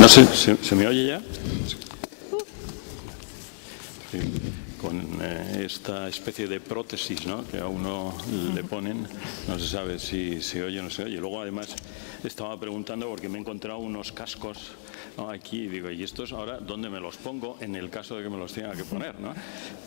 No sé, ¿se me oye ya? Sí, con esta especie de prótesis, ¿no?, que a uno le ponen, no se sabe si se oye o no se oye. Luego, además, estaba preguntando porque me he encontrado unos cascos, ¿no?, aquí, y digo, ¿y estos ahora dónde me los pongo en el caso de que me los tenga que poner, ¿no?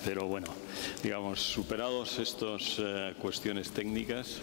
Pero bueno, digamos, superados estas cuestiones técnicas,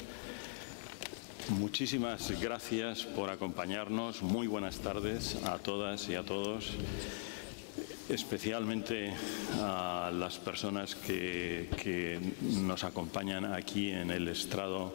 muchísimas gracias por acompañarnos. Muy buenas tardes a todas y a todos, especialmente a las personas que nos acompañan aquí en el estrado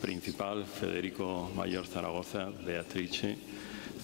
principal, Federico, Mayor Zaragoza, Beatrice.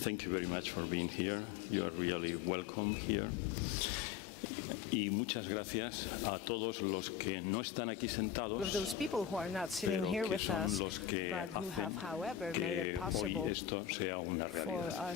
Thank you very much for being here. You are really welcome here. Y muchas gracias a todos los que no están aquí sentados, pero que son los que hacen que hoy esto sea una realidad.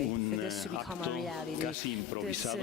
Un acto casi improvisado,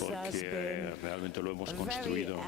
porque realmente lo hemos construido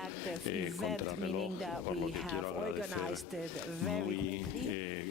contrarreloj, por lo que quiero agradecer muy,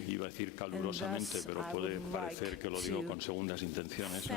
iba a decir calurosamente, pero puede parecer que lo digo con segundas intenciones, ¿no?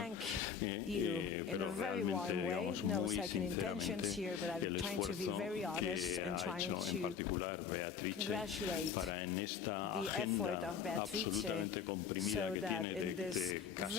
Pero realmente, digamos, muy sinceramente, el esfuerzo que ha hecho en particular Beatrice para en esta agenda absolutamente comprimida que tiene de casi,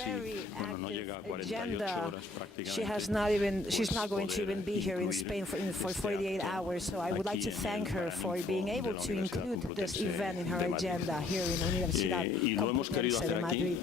bueno, no llega a 48 horas prácticamente. She's not going to even be here in Spain for 48 hours, so I would like to thank her for being able to include this event in her agenda here in Universidad Complutense de Madrid.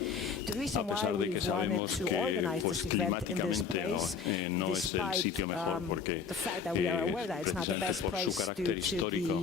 The reason why we wanted to organize this event in this place, no es el sitio mejor, porque precisamente por su carácter histórico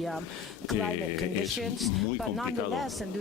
es muy complicado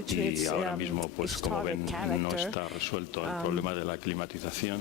y ahora mismo, pues como ven, no está resuelto el problema de la climatización,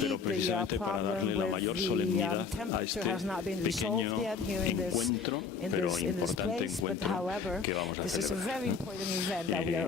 pero precisamente para darle la mayor solemnidad a este pequeño encuentro, pero importante encuentro que vamos a celebrar.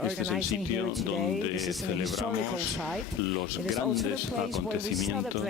Este es el sitio donde celebramos los grandes acontecimientos,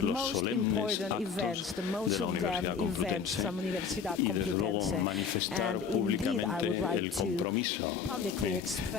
los solemnes actos de la Universidad Complutense y, desde luego, manifestar públicamente el compromiso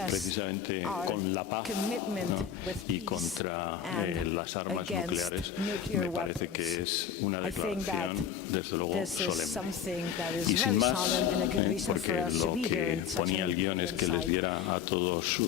precisamente con la paz, ¿no?, y contra las armas nucleares. Me parece que es una declaración, desde luego, solemne. Y sin más, porque lo que ponía el guión es que les diera a todos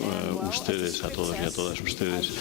ustedes, a todos y a todas ustedes,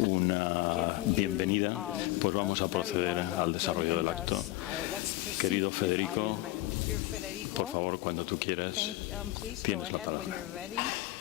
una bienvenida, pues vamos a proceder al desarrollo del acto. Querido Federico, por favor, cuando tú quieras, tienes la palabra.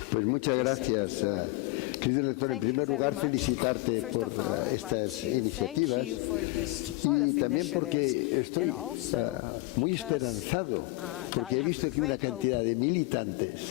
Pues muchas gracias, querido rector. En primer lugar, felicitarte por estas iniciativas y también porque estoy muy esperanzado, porque he visto aquí una cantidad de militantes.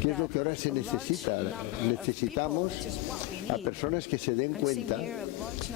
¿Qué es lo que ahora se necesita? Necesitamos a personas que se den cuenta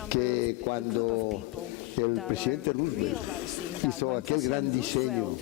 que cuando el presidente Roosevelt hizo aquel gran diseño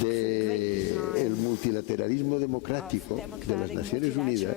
del multilateralismo democrático de las Naciones Unidas,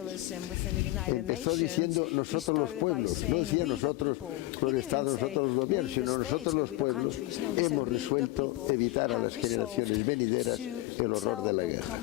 empezó diciendo nosotros los pueblos, no decía nosotros los estados, nosotros los gobiernos, sino nosotros los pueblos hemos resuelto evitar a las generaciones venideras el horror de la guerra.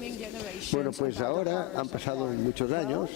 Bueno, pues ahora han pasado muchos años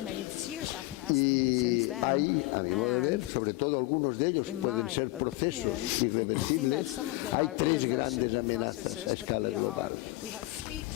y hay, a mi modo de ver, sobre todo algunos de ellos pueden ser procesos irreversibles, hay tres grandes amenazas a escala global.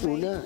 Una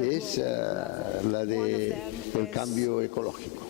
es la del cambio ecológico.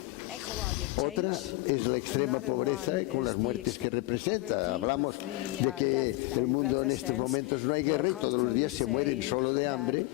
Otra es la extrema pobreza con las muertes que representa. Hablamos de que el mundo en estos momentos no hay guerra y todos los días se mueren solo de hambre,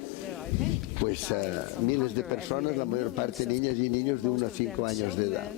pues miles de personas, la mayor parte niñas y niños de 1 a 5 años de edad.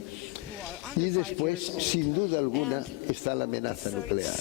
Y después, sin duda alguna, está la amenaza nuclear.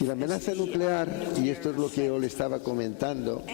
Y la amenaza nuclear, y esto es lo que yo le estaba comentando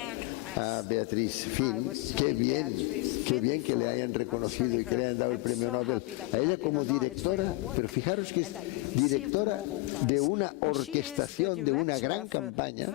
a Beatrice Fihn, qué bien que le hayan reconocido y que le hayan dado el Premio Nobel a ella como directora, pero fijaros que es directora de una orquestación, de una gran campaña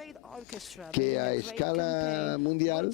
que a escala mundial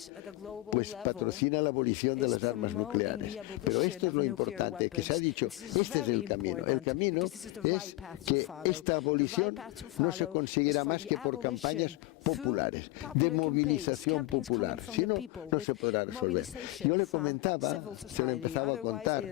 pues patrocina la abolición de las armas nucleares. Pero esto es lo importante, que se ha dicho, este es el camino. El camino es que esta abolición no se conseguirá más que por campañas populares, de movilización popular. popular, si no, no se podrá resolver. Yo le comentaba, se lo empezaba a contar,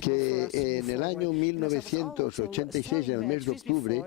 que en el año 1986, en el mes de octubre,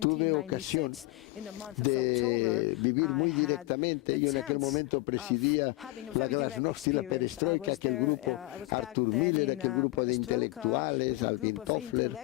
tuve ocasión de vivir muy directamente. Yo en aquel momento presidía la glasnost y la perestroika, aquel grupo, Arthur Miller, aquel grupo de intelectuales, Alvin Toffler,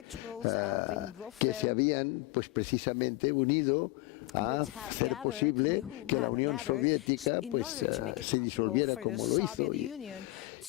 que se habían pues precisamente unido a hacer posible que la Unión Soviética pues se disolviera como lo hizo.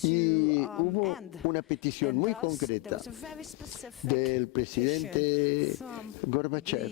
Y hubo una petición muy concreta del presidente Gorbachev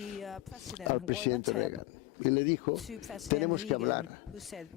al presidente Reagan. Y le dijo, tenemos que hablar,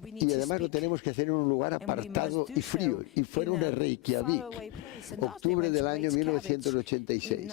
y además lo tenemos que hacer en un lugar apartado y frío, y fueron a Reykjavik, octubre del año 1986.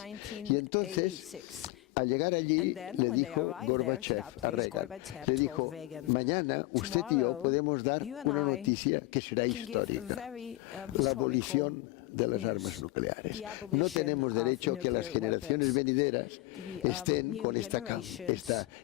Y entonces, al llegar allí, le dijo Gorbachev a Reagan, le dijo, mañana usted y yo podemos dar una noticia que será histórica, la abolición de las armas nucleares. No tenemos derecho a que las generaciones venideras estén con esta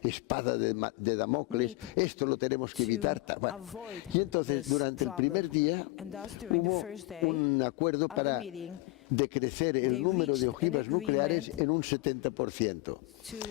espada de Damocles, esto lo tenemos que evitar. Bueno. Y entonces, durante el primer día, hubo un acuerdo para decrecer el número de ojivas nucleares en un 70%.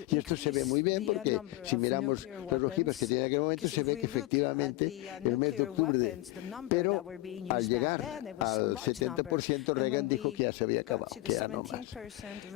Y esto se ve muy bien porque si miramos las ojivas que tiene en aquel momento se ve que efectivamente el mes de octubre, pero al llegar al 70% Reagan dijo que ya se había acabado, que ya no más.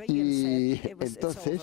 Y entonces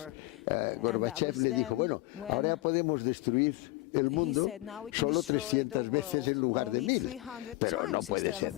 Gorbachev le dijo, bueno, ahora ya podemos destruir el mundo solo 300 veces en lugar de 1000, pero no puede ser.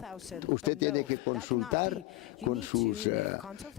Usted tiene que consultar con sus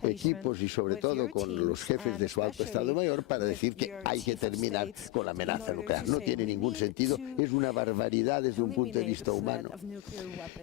equipos y sobre todo con los jefes de su alto Estado Mayor para decir que hay que terminar con la amenaza nuclear. No tiene ningún sentido, es una barbaridad desde un punto de vista humano.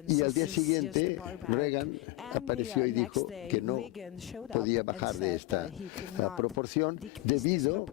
Y al día siguiente Reagan apareció y dijo que no podía bajar de esta proporción debido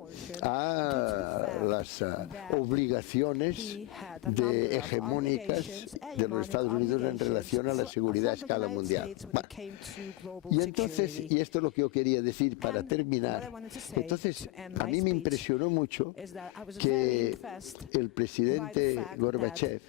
a las obligaciones hegemónicas de los Estados Unidos en relación a la seguridad a escala mundial. Bueno. Y entonces, y esto es lo que yo quería decir para terminar, entonces a mí me impresionó mucho que el presidente Gorbachev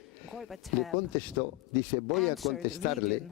le contestó, dice, voy a contestarle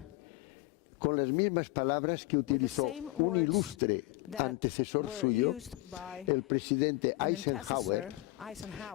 con las mismas palabras que utilizó un ilustre antecesor suyo, el presidente Eisenhower,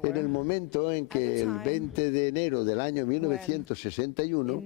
en el momento en que el 20 de enero del año 1961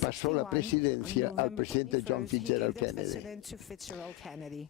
pasó la presidencia al presidente John Fitzgerald Kennedy.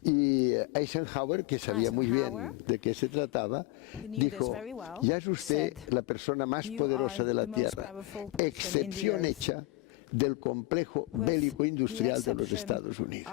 Y Eisenhower, que sabía muy bien de qué se trataba, dijo, ya es usted la persona más poderosa de la Tierra, excepción hecha del complejo bélico industrial de los Estados Unidos.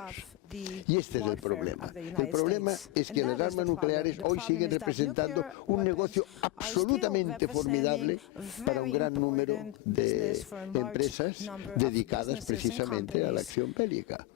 Y este es el problema. El problema es que las armas nucleares hoy siguen representando un negocio absolutamente formidable para un gran número de empresas dedicadas precisamente a la acción bélica.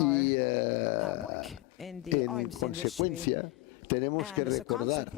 Y en consecuencia, tenemos que recordar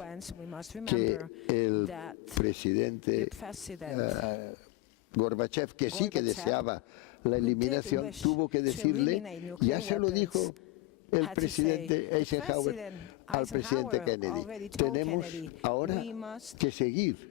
que el presidente Gorbachev, que sí que deseaba la eliminación, tuvo que decirle, ya se lo dijo el presidente Eisenhower al presidente Kennedy, tenemos ahora que seguir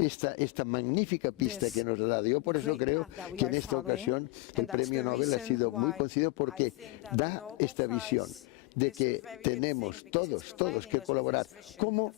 esta magnífica pista que nos ha dado. Yo por eso creo que en esta ocasión el Premio Nobel ha sido muy concedido porque da esta visión de que tenemos todos que colaborar como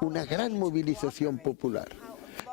una gran movilización popular.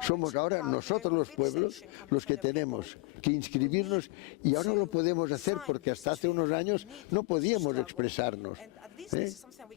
Somos ahora nosotros los pueblos los que tenemos que inscribirnos y ahora lo podemos hacer porque hasta hace unos años no podíamos expresarnos.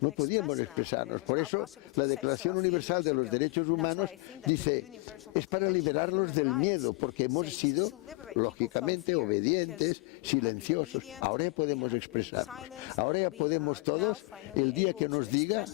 No podíamos expresarnos. Por eso la Declaración Universal de los Derechos Humanos dice, es para liberarlos del miedo, porque hemos sido, lógicamente, obedientes, silenciosos. Ahora ya podemos expresarnos. Ahora ya podemos todos, el día que nos diga,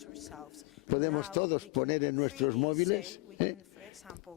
podemos todos poner en nuestros móviles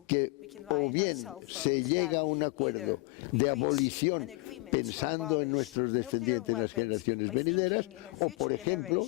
que o bien se llega a un acuerdo de abolición pensando en nuestros descendientes en las generaciones venideras, o por ejemplo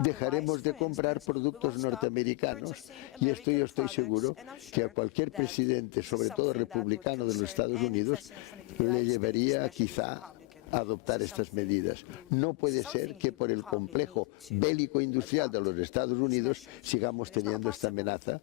dejaremos de comprar productos norteamericanos, y esto yo estoy seguro que a cualquier presidente, sobre todo republicano de los Estados Unidos, le llevaría quizá a adoptar estas medidas. No puede ser que por el complejo bélico industrial de los Estados Unidos sigamos teniendo esta amenaza.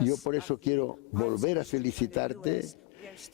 Yo por eso quiero volver a felicitarte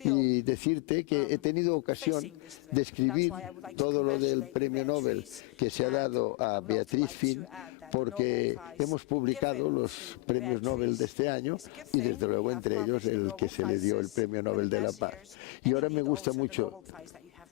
y decirte que he tenido ocasión de escribir todo lo del Premio Nobel que se ha dado a Beatrice Fihn, porque hemos publicado los premios Nobel de este año y desde luego entre ellos el que se le dio el Premio Nobel de la Paz. Y ahora me gusta mucho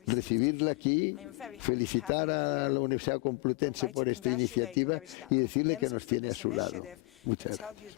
recibirla aquí, felicitar a la Universidad Complutense por esta iniciativa y decirle que nos tiene a su lado. Muchas gracias.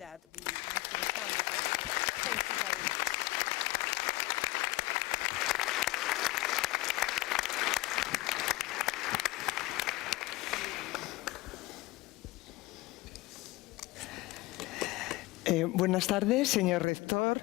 Buenas tardes, señor rector.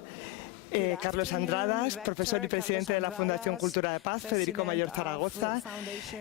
Carlos Andradas, profesor y presidente de la Fundación Cultura de Paz, Federico Mayor Zaragoza,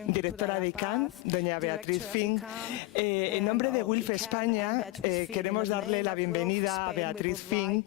directora de ICAN, doña Beatrice Fihn. En nombre de WILF España, queremos darle la bienvenida a Beatrice Fihn,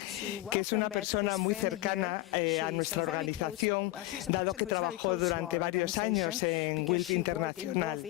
que es una persona muy cercana a nuestra organización, dado que trabajó durante varios años en WILF Internacional.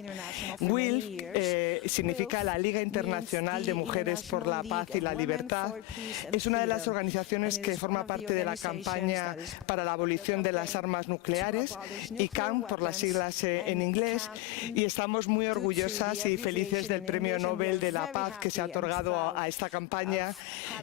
WILF significa la Liga Internacional de Mujeres por la Paz y la Libertad. Es una de las organizaciones que forma parte de la campaña para la abolición de las armas nucleares, ICAN por las siglas en inglés, y estamos muy orgullosas y felices del Premio Nobel de la Paz que se ha otorgado a esta campaña,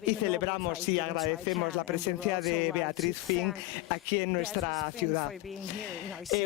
y celebramos y agradecemos la presencia de Beatrice Fihn aquí en nuestra ciudad.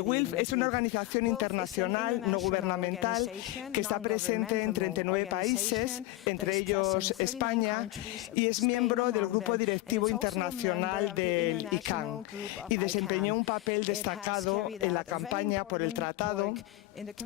WILF es una organización internacional no gubernamental que está presente en 39 países, entre ellos España, y es miembro del Grupo Directivo Internacional del ICAN, y desempeñó un papel destacado en la campaña por el tratado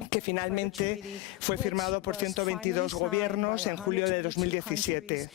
que finalmente fue firmado por 122 gobiernos en julio de 2017.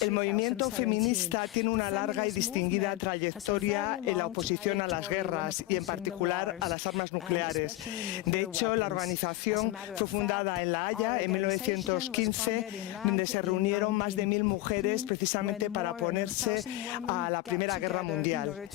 El movimiento feminista tiene una larga y distinguida trayectoria en la oposición a las guerras y en particular a las armas nucleares. De hecho, la organización fue fundada en La Haya en 1915, donde se reunieron más de 1000 mujeres precisamente para oponerse a la Primera Guerra Mundial.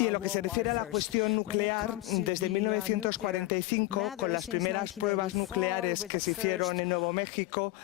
Y en lo que se refiere a la cuestión nuclear, desde 1945, con las primeras pruebas nucleares que se hicieron en Nuevo México,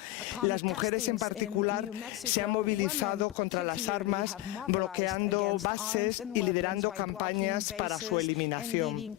las mujeres en particular se han movilizado contra las armas, bloqueando bases y liderando campañas para su eliminación.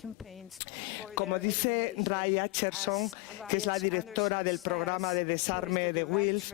Como dice Ray Acherson, que es la directora del programa de desarme de WILF,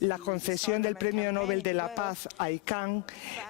la concesión del Premio Nobel de la Paz a ICAN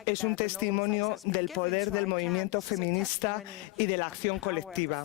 es un testimonio del poder del movimiento feminista y de la acción colectiva.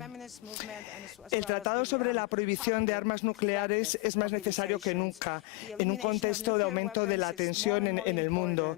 El Tratado sobre la prohibición de armas nucleares es más necesario que nunca, en un contexto de aumento de la tensión en el mundo.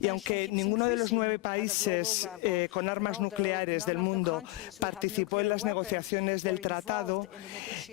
Y aunque ninguno de los 9 países con armas nucleares del mundo participó en las negociaciones del tratado,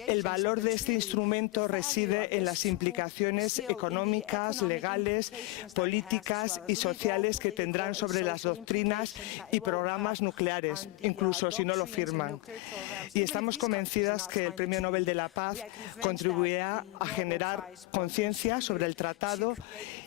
el valor de este instrumento reside en las implicaciones económicas, legales, políticas y sociales que tendrán sobre las doctrinas y programas nucleares, incluso si no lo firman. Y estamos convencidas que el Premio Nobel de la Paz contribuirá a generar conciencia sobre el tratado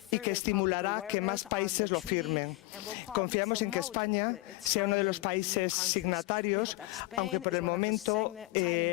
y que estimulará que más países lo firmen. Confiamos en que España sea uno de los países signatarios, aunque por el momento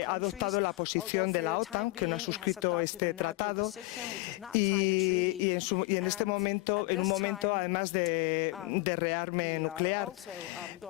ha adoptado la posición de la OTAN, que no ha suscrito este tratado, y en este momento, en un momento además de rearme nuclear.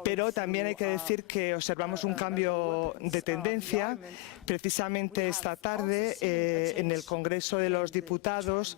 Pero también hay que decir que observamos un cambio de tendencia. Precisamente esta tarde, en el Congreso de los Diputados,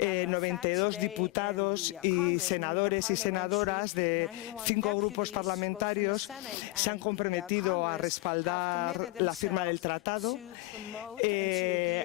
92 diputados y senadores y senadoras de 5 grupos parlamentarios se han comprometido a respaldar la firma del tratado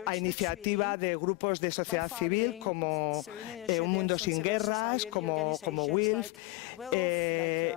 a iniciativa de grupos de sociedad civil como Un Mundo Sin Guerras, como WILF,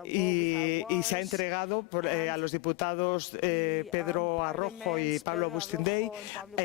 y se ha entregado a los diputados Pedro Arrojo y Pablo Bustindey,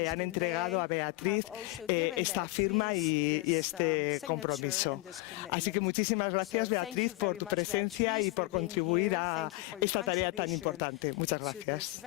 han entregado a Beatriz esta firma y este compromiso. Así que muchísimas gracias, Beatriz, por tu presencia y por contribuir a esta tarea tan importante. Muchas gracias.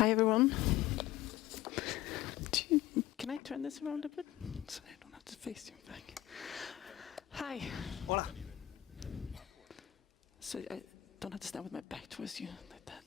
Hi, everyone. Can I turn this around a bit so I don't have to face you back? Hi. Hola. So I don't have to stand with my back towards you like that.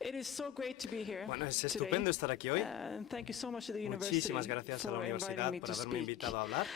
It is so great to be here. Bueno, es estupendo estar aquí hoy. Thank you so much to the Muchísimas gracias a la universidad por haberme invitado a hablar.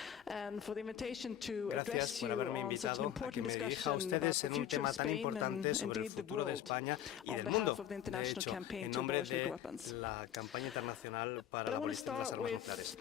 Gracias por haberme invitado a que me dirija a ustedes en un tema tan importante sobre el futuro de España y del mundo. De hecho, en nombre de la campaña internacional para la abolición de las armas nucleares.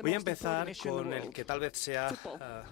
Voy a empezar con el que tal vez sea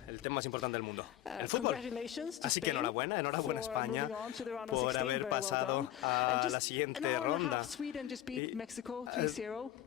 el tema más importante del mundo, el fútbol. Así que enhorabuena a España por haber pasado a la siguiente ronda.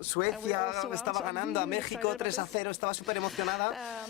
Suecia estaba ganando a México 3-0, estaba súper emocionada.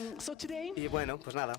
Y bueno, pues nada.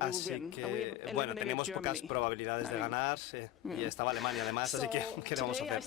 Así que, bueno, teníamos pocas probabilidades de ganar y estaba Alemania además, así que ¿qué le vamos a hacer?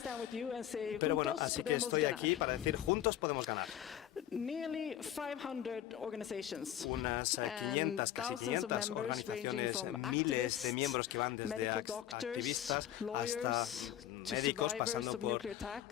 Pero bueno, así que estoy aquí para decir, juntos podemos ganar. Unas 500, casi 500 organizaciones, miles de miembros que van desde activistas hasta médicos, pasando por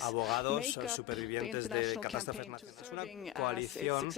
abogados, supervivientes de catástrofes nacionales. Es una coalición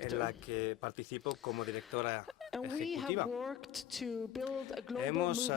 en la que participo como directora ejecutiva. Hemos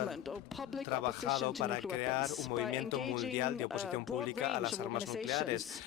trabajado para crear un movimiento mundial de oposición pública a las armas nucleares,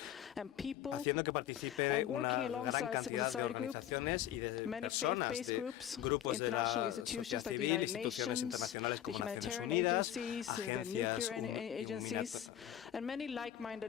haciendo que participe una gran cantidad de organizaciones y de personas, de grupos de la sociedad civil, instituciones internacionales como Naciones Unidas, agencias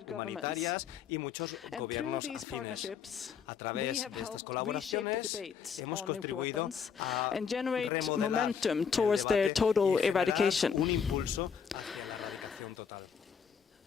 humanitarias y muchos gobiernos afines. A través de estas colaboraciones hemos contribuido a remodelar el debate y generar un impulso hacia la erradicación total.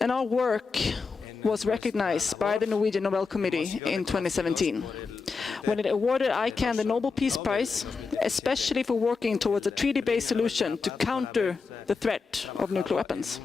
And our work was recognized by the Norwegian Nobel Committee in 2017, when it awarded ICAN the Nobel Peace Prize, especially for working towards a treaty-based solution to counter the threat of nuclear weapons.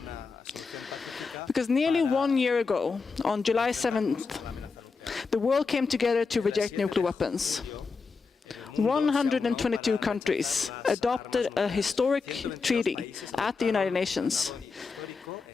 Because nearly 1 year ago, on July 7th, the world came together to reject nuclear weapons. 122 countries adopted a historic treaty at the United Nations.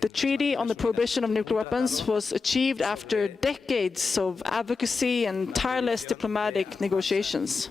The Treaty on the Prohibition of Nuclear Weapons was achieved after decades of advocacy and tireless diplomatic negotiations.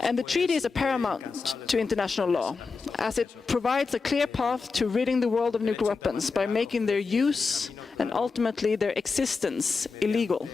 And the treaty is a paramount to international law, as it provides a clear path to ridding the world of nuclear weapons by making their use and ultimately their existence illegal.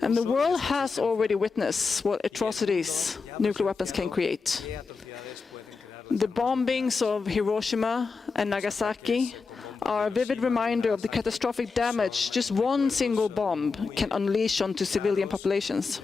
And the world has already witnessed what atrocities nuclear weapons can create. The bombings of Hiroshima and Nagasaki are a vivid reminder of the catastrophic damage just one single bomb can unleash onto civilian populations.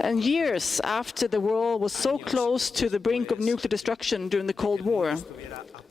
And years after the world was so close to the brink of nuclear destruction during the Cold War,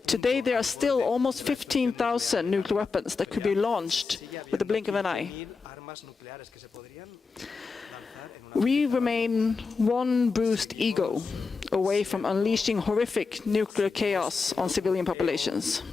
today there are still almost 15,000 nuclear weapons that could be launched with the blink of an eye. We remain one bruised ego away from unleashing horrific nuclear chaos on civilian populations.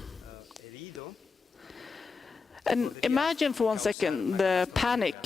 And imagine for 1 second the panic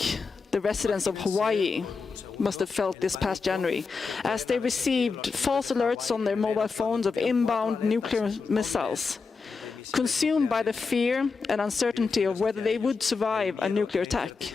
the residents of Hawaii must have felt this past January as they received false alerts on their mobile phones of inbound nuclear missiles, consumed by the fear and uncertainty of whether they would survive a nuclear attack.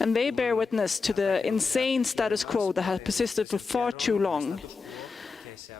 And they bear witness to the insane status quo that has persisted for far too long.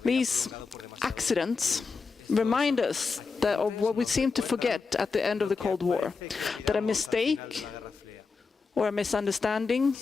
These accidents remind us of what we seem to forget at the end of the Cold War, that a mistake or a misunderstanding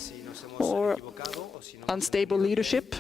or unstable leadership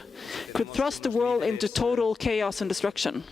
could thrust the world into total chaos and destruction.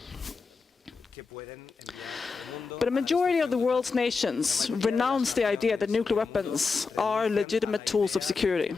But a majority of the world's nations renounce the idea that nuclear weapons are legitimate tools of security.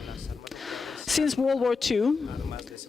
Since World War II,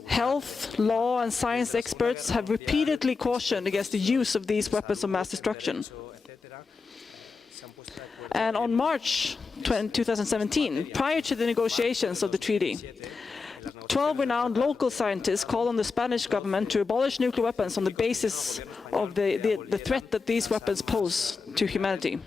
health, law, and science experts have repeatedly cautioned against the use of these weapons of mass destruction. And on March 2017, prior to the negotiations of the treaty, 12 renowned local scientists called on the Spanish government to abolish nuclear weapons on the basis of the threat that these weapons pose to humanity.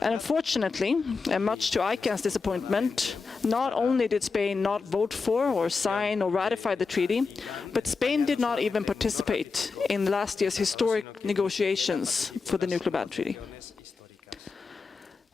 And unfortunately, and much to ICAN's disappointment, not only did Spain not vote for or sign or ratify the treaty, but Spain did not even participate in last year's historic negotiations for the nuclear ban treaty.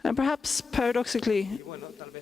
And perhaps paradoxically,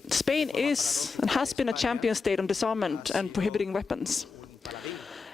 Spain is and has been a champion state on disarmament and prohibiting weapons.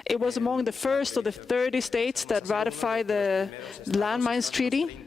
It was among the first of the 30 states that ratified the Landmines Treaty.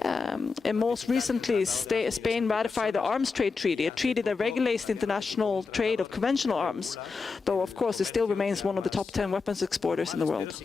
And most recently, Spain ratified the Arms Trade Treaty, a treaty that regulates the international trade of conventional arms, though of course it still remains one of the top 10 weapons exporters in the world.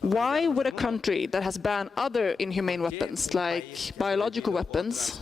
Why would a country that has banned other inhumane weapons, like biological weapons,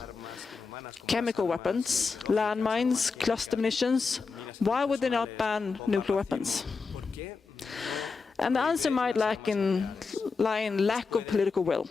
chemical weapons, landmines, cluster munitions, why would they not ban nuclear weapons? And the answer might lie in lack of political will,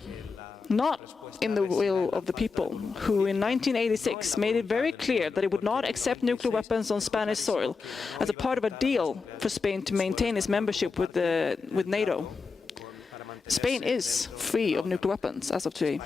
not in the will of the people, who in 1986 made it very clear that it would not accept nuclear weapons on Spanish soil as a part of a deal for Spain to maintain its membership with NATO. Spain is free of nuclear weapons as of today.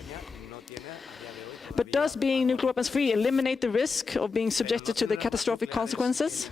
But does being nuclear weapons free eliminate the risk of being subjected to the catastrophic consequences?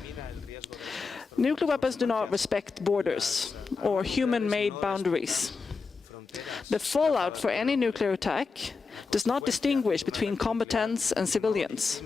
Nuclear weapons do not respect borders or human-made boundaries. The fallout for any nuclear attack does not distinguish between combatants and civilians.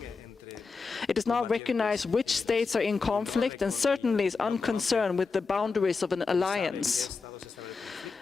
It does not recognize which states are in conflict, and certainly is unconcerned with the boundaries of an alliance.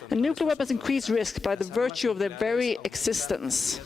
And nuclear weapons increase risk by the virtue of their very existence.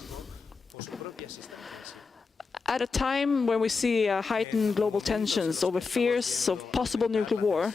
At a time when we see heightened global tensions over fears of possible nuclear war,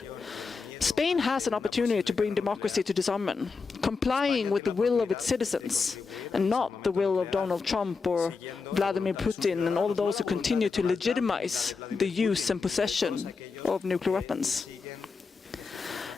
Spain has an opportunity to bring democracy to disarmament, complying with the will of its citizens, and not the will of Donald Trump or Vladimir Putin and all of those who continue to legitimize the use and possession of nuclear weapons.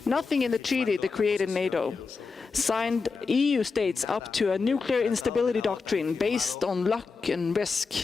Nothing in the treaty that created NATO signed EU states up to a nuclear instability doctrine based on luck and risk.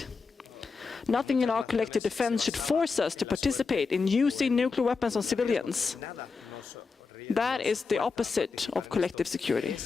Nothing in our collective defense should force us to participate in using nuclear weapons on civilians. That is the opposite of collective security.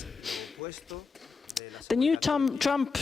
The new Trump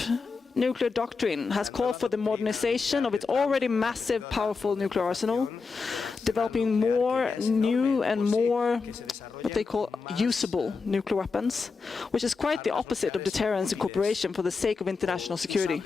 nuclear doctrine has called for the modernization of its already massive, powerful nuclear arsenal, developing more new and more what they call usable nuclear weapons, which is quite the opposite of deterrence and cooperation for the sake of international security.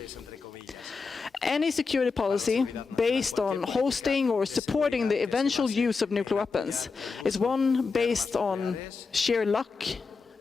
Any security policy based on hosting or supporting the eventual use of nuclear weapons is one based on sheer luck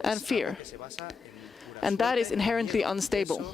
and fear, and that is inherently unstable.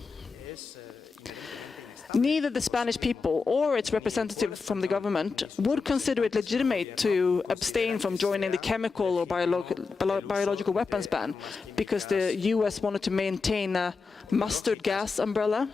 Neither the Spanish people or its representative from the government would consider it legitimate to abstain from joining the chemical or biological weapons ban because the US wanted to maintain a mustard gas umbrella,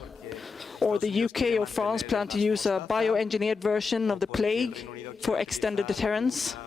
or the UK or France plan to use a bioengineered version of the plague for extended deterrence.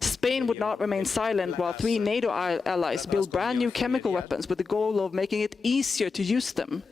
Spain would not remain silent while 3 NATO allies build brand new chemical weapons with the goal of making it easier to use them.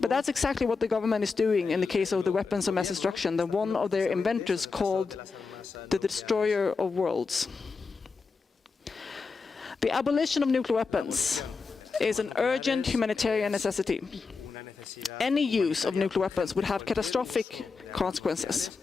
But that's exactly what the government is doing in the case of the weapons of mass destruction that one of their inventors called the destroyer of worlds. The abolition of nuclear weapons is an urgent humanitarian necessity. Any use of nuclear weapons would have catastrophic consequences.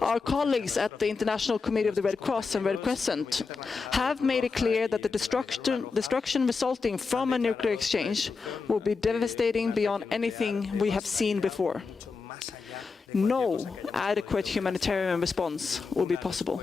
Our colleagues at the International Committee of the Red Cross and Red Crescent have made it clear that the destruction resulting from a nuclear exchange will be devastating beyond anything we have seen before. No adequate humanitarian response will be possible.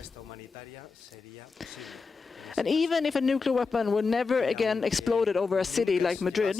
And even if a nuclear weapon were never again exploded over a city like Madrid,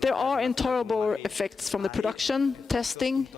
there are intolerable effects from the production, testing,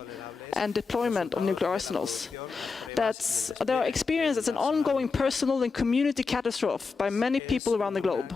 and deployment of nuclear arsenals. They are experienced as an ongoing personal and community catastrophe by many people around the globe.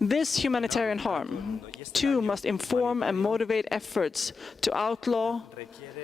This humanitarian harm, too, must inform and motivate efforts to outlaw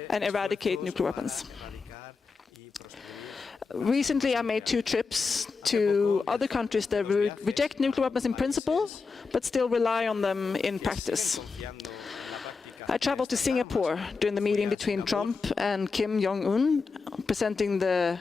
and eradicate nuclear weapons. Recently, I made 2 trips to other countries that reject nuclear weapons in principle, but still rely on them in practice. I traveled to Singapore during the meeting between Trump and Kim Jong-un, presenting the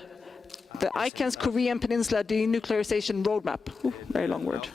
ICAN's Korean Peninsula denuclearization roadmap. Ooh, very long word.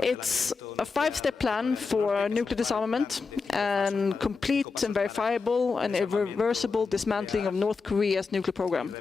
It's a 5-step plan for nuclear disarmament and complete and verifiable and irreversible dismantling of North Korea's nuclear program.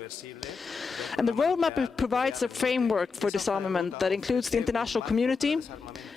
And the roadmap provides a framework for disarmament that includes the international community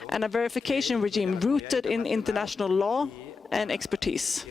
and a verification regime rooted in international law and expertise.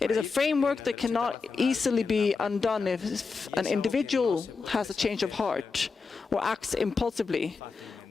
It is a framework that cannot easily be undone if an individual has a change of heart or acts impulsively,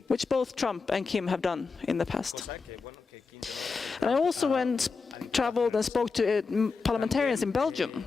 which both Trump and Kim have done in the past. And I also traveled and spoke to parliamentarians in Belgium,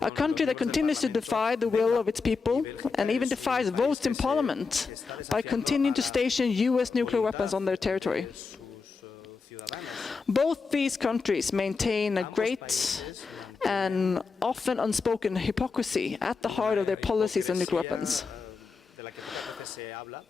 a country that continues to defy the will of its people and even defies votes in parliament by continuing to station US nuclear weapons on their territory. Both these countries maintain a great and often unspoken hypocrisy at the heart of their policies on nuclear weapons.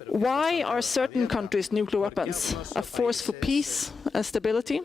Why are certain countries' nuclear weapons a force for peace and stability,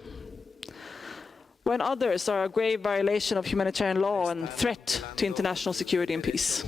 when others are a grave violation of humanitarian law and threat to international security and peace?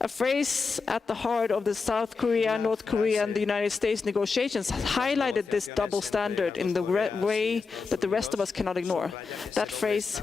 A phrase at the heart of the South Korea, North Korea, and the United States negotiations has highlighted this double standard in the way that the rest of us cannot ignore. That phrase,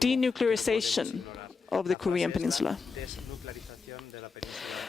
denuclearization of the Korean Peninsula.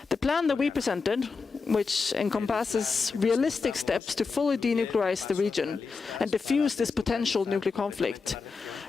The plan that we presented, which encompasses realistic steps to fully denuclearize the region and defuse this potential nuclear conflict,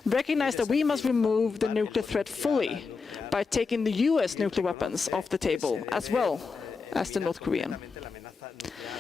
recognized that we must remove the nuclear threat fully by taking the US nuclear weapons off the table, as well as the North Korean.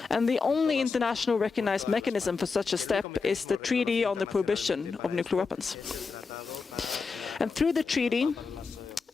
And the only international recognized mechanism for such a step is the Treaty on the Prohibition of Nuclear Weapons. And through the treaty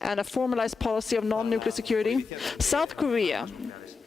and a formalized policy of non-nuclear security, South Korea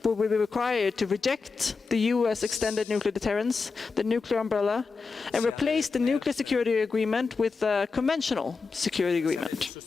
will be required to reject the US extended nuclear deterrence, the nuclear umbrella, and replace the nuclear security agreement with a conventional security agreement.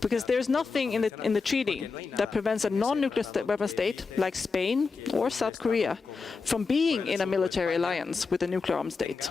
Because there's nothing in the treaty that prevents a non-nuclear weapon state, like Spain or South Korea, from being in a military alliance with a nuclear armed state.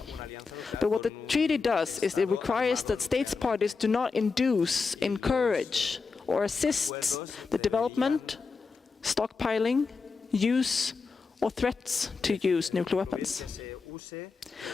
But what the treaty does is it requires that states parties do not induce, encourage, or assist the development, stockpiling, use, or threats to use nuclear weapons.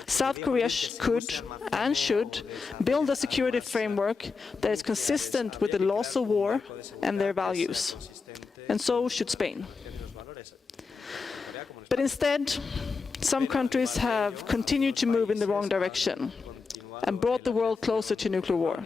South Korea could and should build a security framework that is consistent with the laws of war and their values, and so should Spain. But instead, some countries have continued to move in the wrong direction and brought the world closer to nuclear war.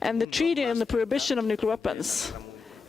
And the Treaty on the Prohibition of Nuclear Weapons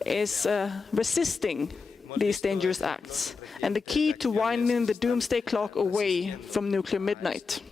is resisting these dangerous acts, and the key to winding the doomsday clock away from nuclear midnight.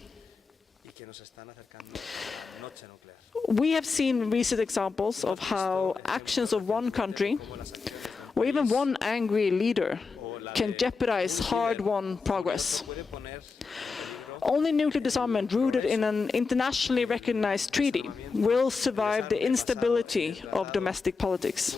We have seen recent examples of how actions of one country, or even one angry leader, can jeopardize hard-won progress. Only nuclear disarmament rooted in an internationally recognized treaty will survive the instability of domestic politics.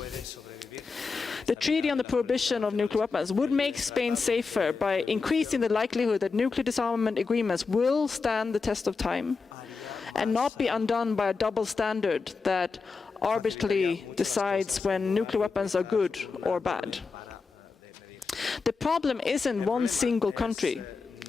The Treaty on the Prohibition of Nuclear Weapons would make Spain safer by increasing the likelihood that nuclear disarmament agreements will stand the test of time and not be undone by a double standard that arbitrarily decides when nuclear weapons are good or bad. The problem isn't one single country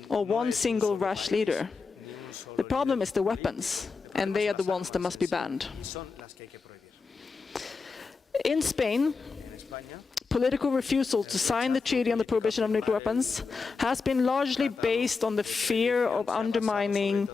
or one single rash leader. The problem is the weapons, and they are the ones that must be banned. In Spain, political refusal to sign the Treaty on the Prohibition of Nuclear Weapons has been largely based on the fear of undermining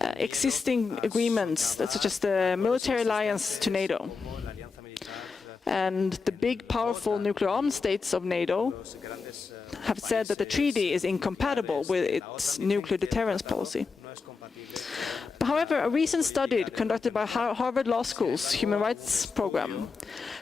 existing agreements, such as the military alliance to NATO. And the big, powerful nuclear armed states of NATO have said that the treaty is incompatible with its nuclear deterrence policy. However, a recent study conducted by Harvard Law School's Human Rights Program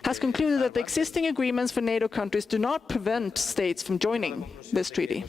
has concluded that the existing agreements for NATO countries do not prevent states from joining this treaty.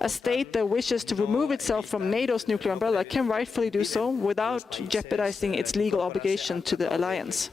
A state that wishes to remove itself from NATO's nuclear umbrella can rightfully do so without jeopardizing its legal obligation to the alliance.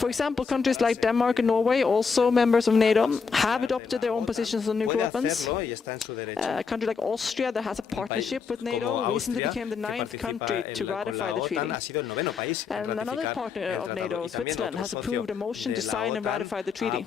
For example, countries like Denmark and Norway, also members of NATO, have adopted their own positions on nuclear weapons. A country like Austria, that has a partnership with NATO, recently became the 9th country to ratify the treaty. And another partner of NATO, Switzerland, has approved a motion to sign and ratify the treaty.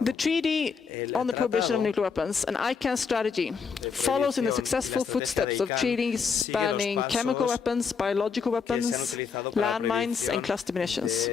The treaty on the prohibition of nuclear weapons, an ICAN strategy, follows in the successful footsteps of treaties banning chemical weapons, biological weapons, landmines, and cluster munitions.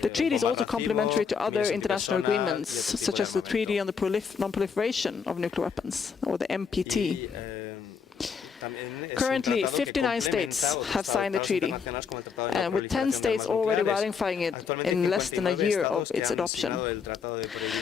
The treaty is also complementary to other international agreements, such as the Treaty on the Non-Proliferation of Nuclear Weapons, or the NPT. Currently, 59 states have signed the treaty, and with 10 states already ratifying it in less than a year of its adoption.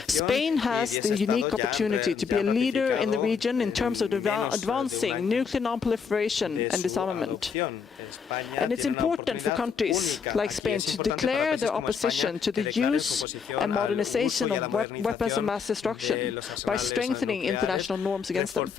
Spain has the unique opportunity to be a leader in the region in terms of advancing nuclear non-proliferation and disarmament. And it's important for countries like Spain to declare their opposition to the use and modernization of weapons of mass destruction by strengthening international norms against them.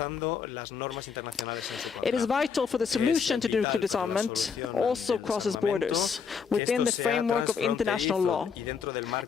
It is vital for the solution to nuclear disarmament also crosses borders within the framework of international law.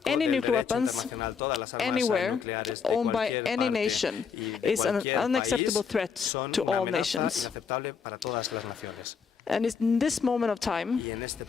Any nuclear weapons, anywhere, owned by any nation, is an unacceptable threat to all nations. And in this moment of time,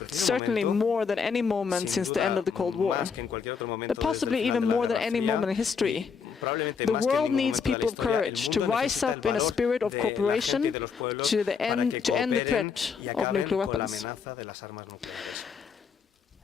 certainly more than any moment since the end of the Cold War, but possibly even more than any moment in history, the world needs people of courage to rise up in a spirit of cooperation to end the threat of nuclear weapons.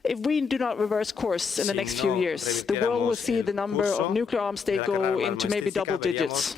If we do not reverse course in the next few years, the world will see the number of nuclear arms states go into maybe double digits.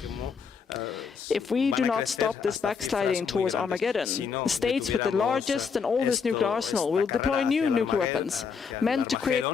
If we do not stop this backsliding towards Armageddon, the states with the largest and oldest nuclear arsenal will deploy new nuclear weapons, meant to create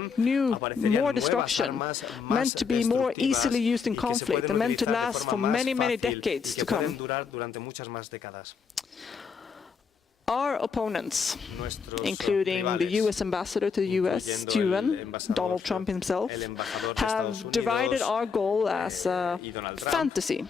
more destruction, meant to be more easily used in conflict, and meant to last for many, many decades to come. Our opponents, including the US ambassador to the US, UN, Donald Trump himself, have derided our goal as a fantasy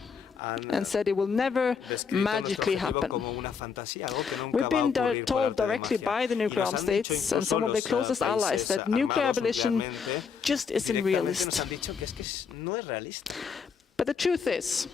and said it will never magically happen. We've been told directly by the nuclear armed states and some of their closest allies that nuclear abolition just isn't realistic. But the truth is,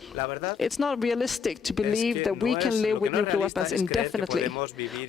it's not realistic to believe that we can live with nuclear weapons indefinitely,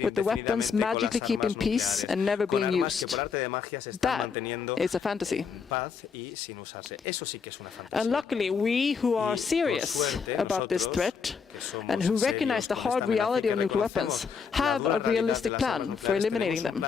with the weapons magically keeping peace and never being used. That is a fantasy. And luckily, we who are serious about this threat and who recognize the hard reality of nuclear weapons have a realistic plan for eliminating them.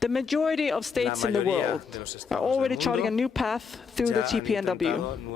The majority of states in the world are already charting a new path through the TPNW.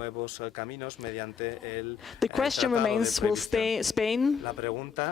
The question remains, will Spain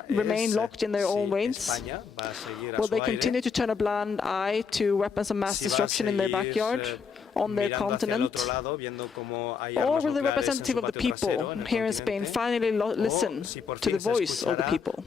remain locked in their own ways? Will they continue to turn a blind eye to weapons of mass destruction in their backyard, on their continent? Or will the representative of the people here in Spain finally listen to the voice of the people?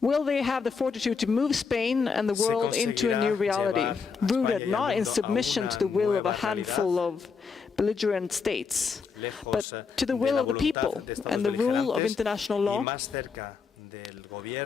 Will they have the fortitude to move Spain and the world into a new reality, rooted not in submission to the will of a handful of belligerent states, but to the will of the people and the rule of international law?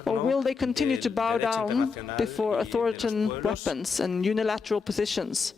Or will they continue to bow down before authoritarian weapons and unilateral positions?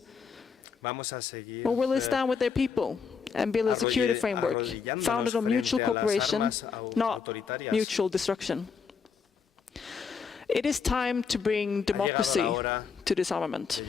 Or will they stand with their people and build a security framework founded on mutual cooperation, not mutual destruction? It is time to bring democracy to disarmament.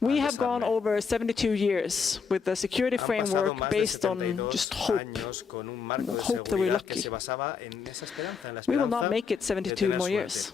We have gone over 72 years with a security framework based on just hope that we're lucky. We will not make it 72 more years.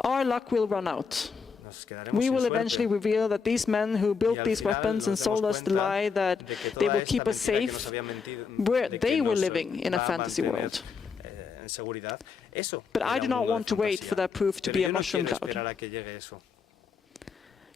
Our luck will run out. We will eventually reveal that these men who built these weapons and sold us the lie that they will keep us safe, they were living in a fantasy world. But I do not want to wait for that proof to be a mushroom cloud.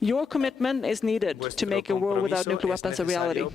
Your commitment is needed to make a world without nuclear weapons a reality.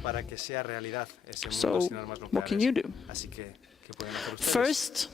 So, what can you do? First,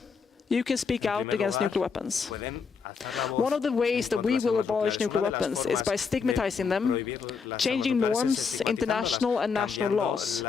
you can speak out against nuclear weapons. One of the ways that we will abolish nuclear weapons is by stigmatizing them, changing norms, international and national laws.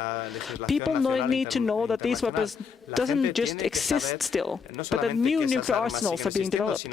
People need to know that these weapons doesn't just exist still, but that new nuclear arsenals are being developed.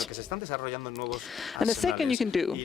And the second you can do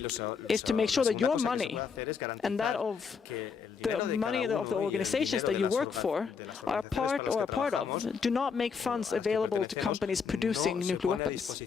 is to make sure that your money and that of the money of the organizations that you work for are a part of, do not make funds available to companies producing nuclear weapons.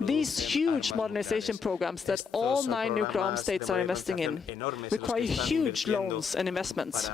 These huge modernization programs that all 9 nuclear armed states are investing in require huge loans and investments.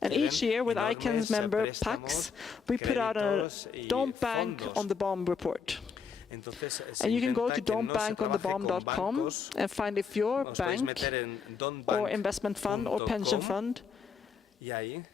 And each year with ICAN's member PACs, we put out a Don't Bank on the Bomb report. And you can go to don'tbankonthebomb.com and find if your bank or investment fund or pension fund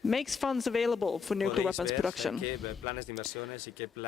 makes funds available for nuclear weapons production.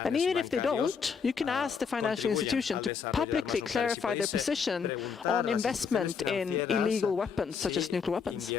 And even if they don't, you can ask the financial institution to publicly clarify their position on investment in illegal weapons such as nuclear weapons.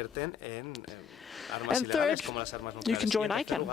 And third, you can join ICAN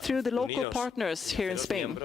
through the local partners here in Spain.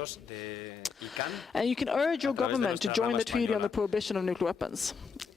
And you can urge your government to join the Treaty on the Prohibition of Nuclear Weapons.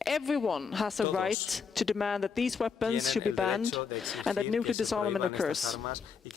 Everyone has a right to demand that these weapons should be banned and that nuclear disarmament occurs.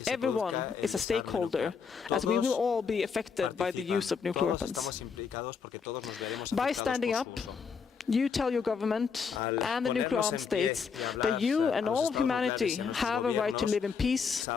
Everyone is a stakeholder, as we will all be affected by the use of nuclear weapons. By standing up, you tell your government and the nuclear armed states that you and all of humanity have a right to live in peace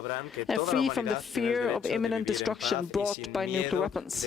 and free from the fear of imminent destruction brought by nuclear weapons.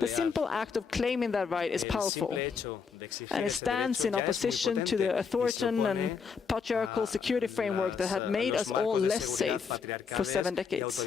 The simple act of claiming that right is powerful, and it stands in opposition to the authoritarian and patriarchal security framework that had made us all less safe for 7 decades.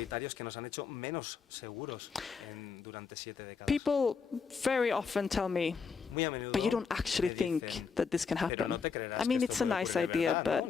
People very often tell me, but you don't actually think that this can happen. I mean, it's a nice idea, but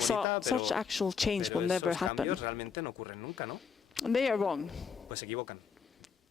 such actual change will never happen. And they are wrong.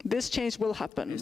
This change will happen,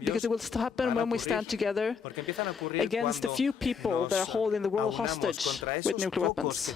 because it will happen when we stand together against the few people that are holding the world hostage with nuclear weapons.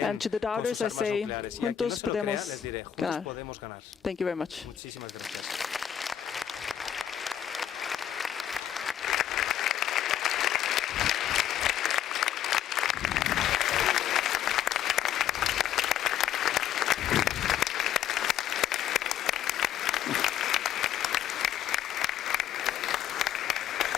And to the doubters I say, juntos podemos ganar. Thank you very much.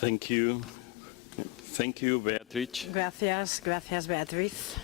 Thank you, Beatrice. Gracias, Beatriz.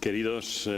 Queridos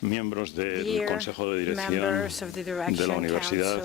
miembros del Consejo de Dirección de la Universidad,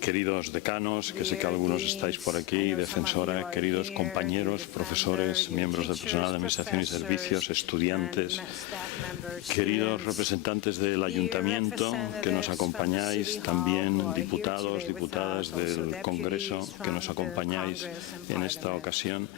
queridos decanos, que sé que algunos estáis por aquí, defensora, queridos compañeros, profesores, miembros del personal de Administración y Servicios, estudiantes, queridos representantes del Ayuntamiento que nos acompañáis, también diputados, diputadas del Congreso que nos acompañáis en esta ocasión,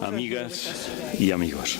amigas y amigos.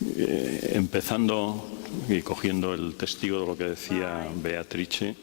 Empezando y cogiendo el testigo de lo que decía Beatrice,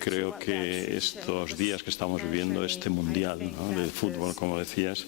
creo que estos días que estamos viviendo, este mundial, ¿no?, del fútbol, como decías,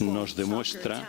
nos demuestra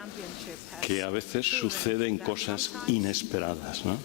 que a veces suceden cosas inesperadas, ¿no?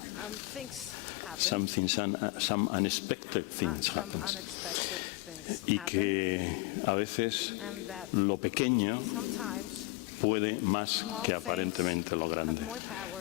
Some unexpected things happen. Y que a veces lo pequeño puede más que aparentemente lo grande.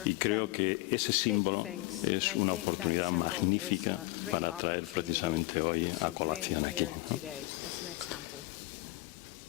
Y creo que ese símbolo es una oportunidad magnífica para traer precisamente hoy a colación aquí, ¿no?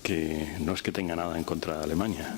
Que no es que tenga nada en contra de Alemania,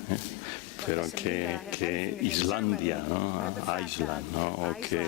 pero que Islandia, ¿no?, Iceland, ¿no?, o que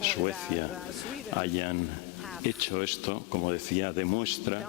Suecia hayan hecho esto, como decía, demuestra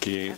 que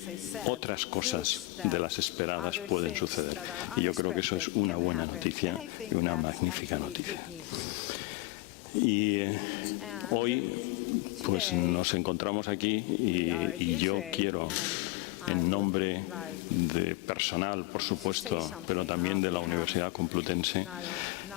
otras cosas de las esperadas pueden suceder. Y yo creo que eso es una buena noticia y una magnífica noticia. Y hoy pues nos encontramos aquí y yo quiero, en nombre de personal, por supuesto, pero también de la Universidad Complutense,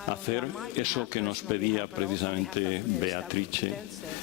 hacer eso que nos pedía precisamente Beatrice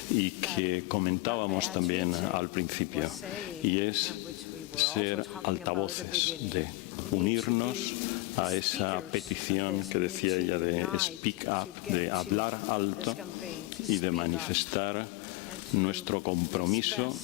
y que comentábamos también al principio, y es ser altavoces de unirnos a esa petición que decía ella de speak up, de hablar alto y de manifestar nuestro compromiso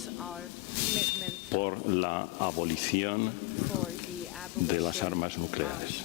por la abolición de las armas nucleares.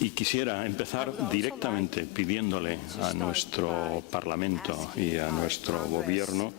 Y quisiera empezar directamente pidiéndole a nuestro Parlamento y a nuestro Gobierno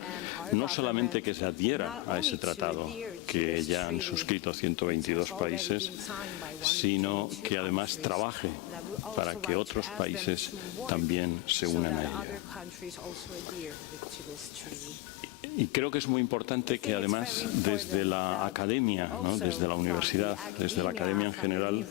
no solamente que se adhiera a ese tratado que ya han suscrito 122 países, sino que además trabaje para que otros países también se unan a ello. Y creo que es muy importante que además desde la academia, ¿no?, desde la universidad, desde la academia en general,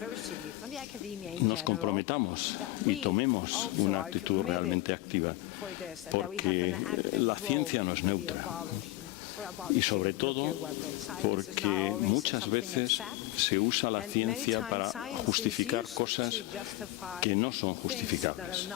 nos comprometamos y tomemos una actitud realmente activa, porque la ciencia no es neutra. Y sobre todo porque muchas veces se usa la ciencia para justificar cosas que no son justificables.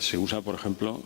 Se usa, por ejemplo,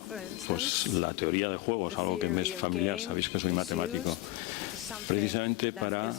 pues la teoría de juegos, algo que me es familiar, sabéis que soy matemático, precisamente para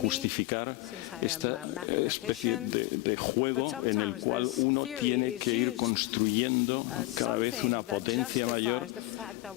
justificar esta especie de juego en el cual uno tiene que ir construyendo cada vez una potencia mayor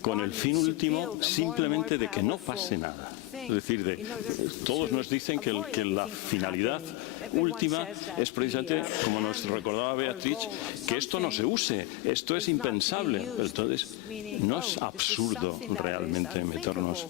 con el fin último simplemente de que no pase nada. Es decir, todos nos dicen que la finalidad última es precisamente, como nos recordaba Beatrice, que esto no se use, esto es impensable. Entonces, ¿no es absurdo realmente meternos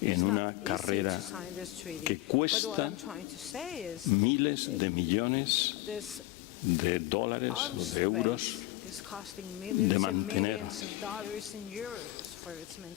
en una carrera que cuesta miles de millones de dólares o de euros de mantener?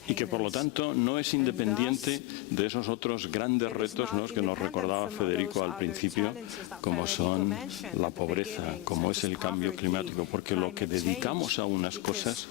Y que por lo tanto no es independiente de esos otros grandes retos, ¿no?, que nos recordaba Federico al principio, como son la pobreza, como es el cambio climático, porque lo que dedicamos a unas cosas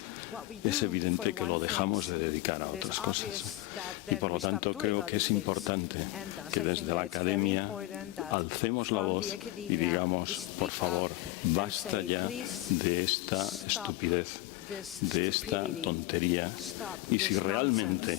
es evidente que lo dejamos de dedicar a otras cosas. Y por lo tanto creo que es importante que desde la academia alcemos la voz y digamos, por favor, basta ya de esta estupidez, de esta tontería, y si realmente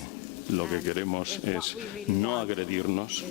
lo que queremos es no agredirnos,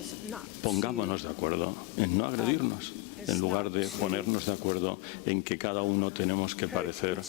pongámonos de acuerdo en no agredirnos, en lugar de ponernos de acuerdo en que cada uno tenemos que parecer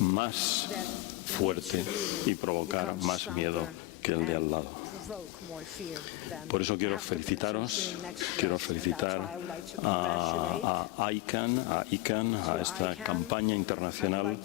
más fuerte y provocar más miedo que el de al lado. Por eso quiero felicitaros, quiero felicitar a ICAN, a esta campaña internacional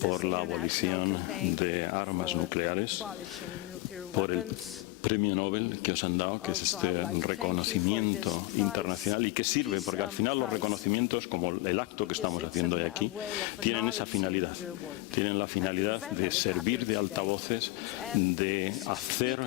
por la abolición de armas nucleares, por el Premio Nobel que os han dado, que es este reconocimiento internacional y que sirve, porque al final los reconocimientos, como el acto que estamos haciendo hoy aquí, tienen esa finalidad. Tienen la finalidad de servir de altavoces, de hacer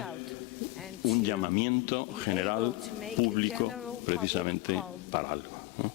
un llamamiento general, público, precisamente para algo, ¿no?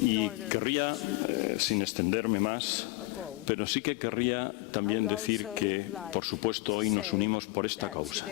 Y querría, sin extenderme más, pero sí que querría también decir que, por supuesto, hoy nos unimos por esta causa,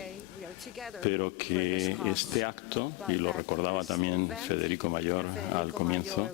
pero que este acto, y lo recordaba también Federico Mayor al comienzo,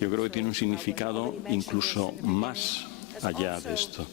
yo creo que tiene un significado incluso más allá de esto,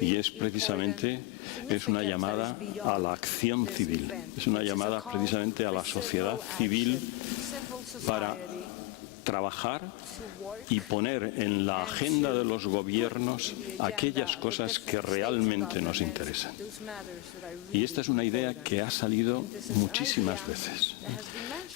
y es precisamente una llamada a la acción civil, es una llamada precisamente a la sociedad civil para trabajar y poner en la agenda de los gobiernos aquellas cosas que realmente nos interesan. Y esta es una idea que ha salido muchísimas veces.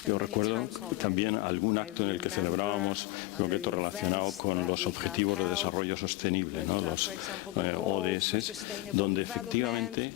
Yo recuerdo también algún acto en el que celebrábamos un objeto relacionado con los Objetivos de Desarrollo Sostenible, ¿no?, los ODS, donde efectivamente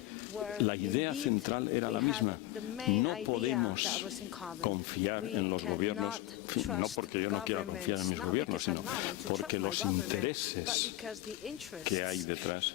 la idea central era la misma. No podemos confiar en los gobiernos, no porque yo no quiera confiar en mis gobiernos, sino porque los intereses que hay detrás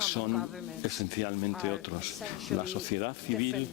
son esencialmente otros. La sociedad civil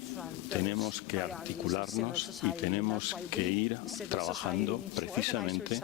tenemos que articularnos y tenemos que ir trabajando precisamente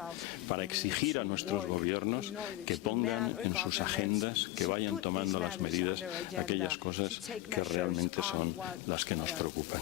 para exigir a nuestros gobiernos que pongan en sus agendas, que vayan tomando las medidas, aquellas cosas que realmente son las que nos preocupan.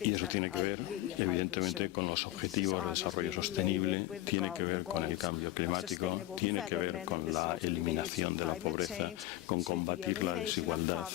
Y eso tiene que ver, evidentemente, con los objetivos de desarrollo sostenible, tiene que ver con el cambio climático, tiene que ver con la eliminación de la pobreza, con combatir la desigualdad.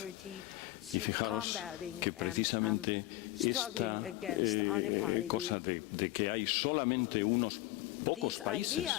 Y fijaros que precisamente esta cosa de que hay solamente unos pocos países,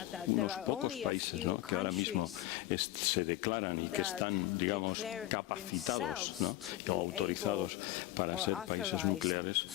¿no?, que ahora mismo se declaran y que están, digamos, capacitados, ¿no?, o autorizados para ser países nucleares,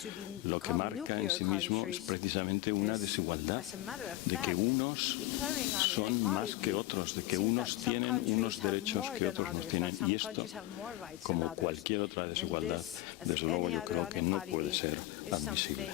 lo que marca en sí mismo es precisamente una desigualdad, de que unos son más que otros, de que unos tienen unos derechos que otros no tienen. Y esto, como cualquier otra desigualdad, desde luego yo creo que no puede ser admisible.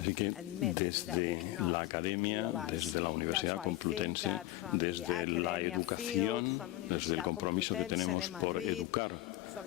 Así que desde la academia, desde la Universidad Complutense, desde la educación, desde el compromiso que tenemos por educar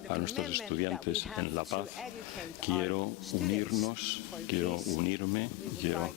a nuestros estudiantes en la paz, quiero unirnos, quiero unirme, quiero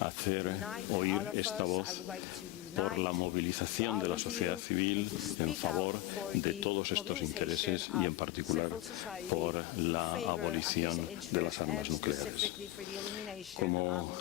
hacer oír esta voz por la movilización de la sociedad civil en favor de todos estos intereses y en particular por la abolición de las armas nucleares. Como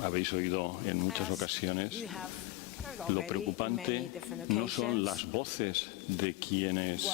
habéis oído en muchas ocasiones, lo preocupante no son las voces de quienes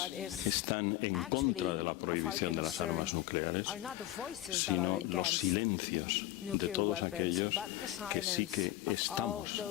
están en contra de la prohibición de las armas nucleares, sino los silencios de todos aquellos que sí que estamos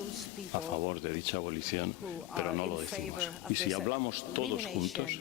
a favor de dicha abolición, pero no lo decimos. Y si hablamos todos juntos,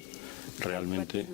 realmente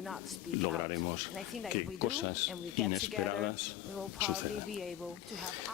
lograremos que cosas inesperadas sucedan.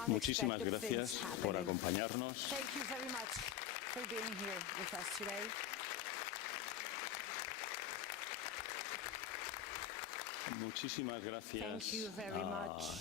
Muchísimas gracias por acompañarnos. For being here with us today. Muchísimas gracias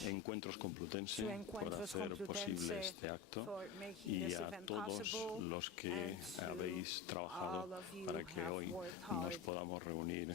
a Encuentros Complutense por hacer posible este acto y a todos los que habéis trabajado para que hoy nos podamos reunir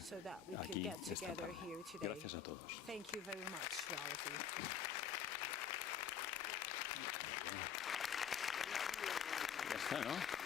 aquí esta tarde. Gracias a todos. Ya está, ¿no?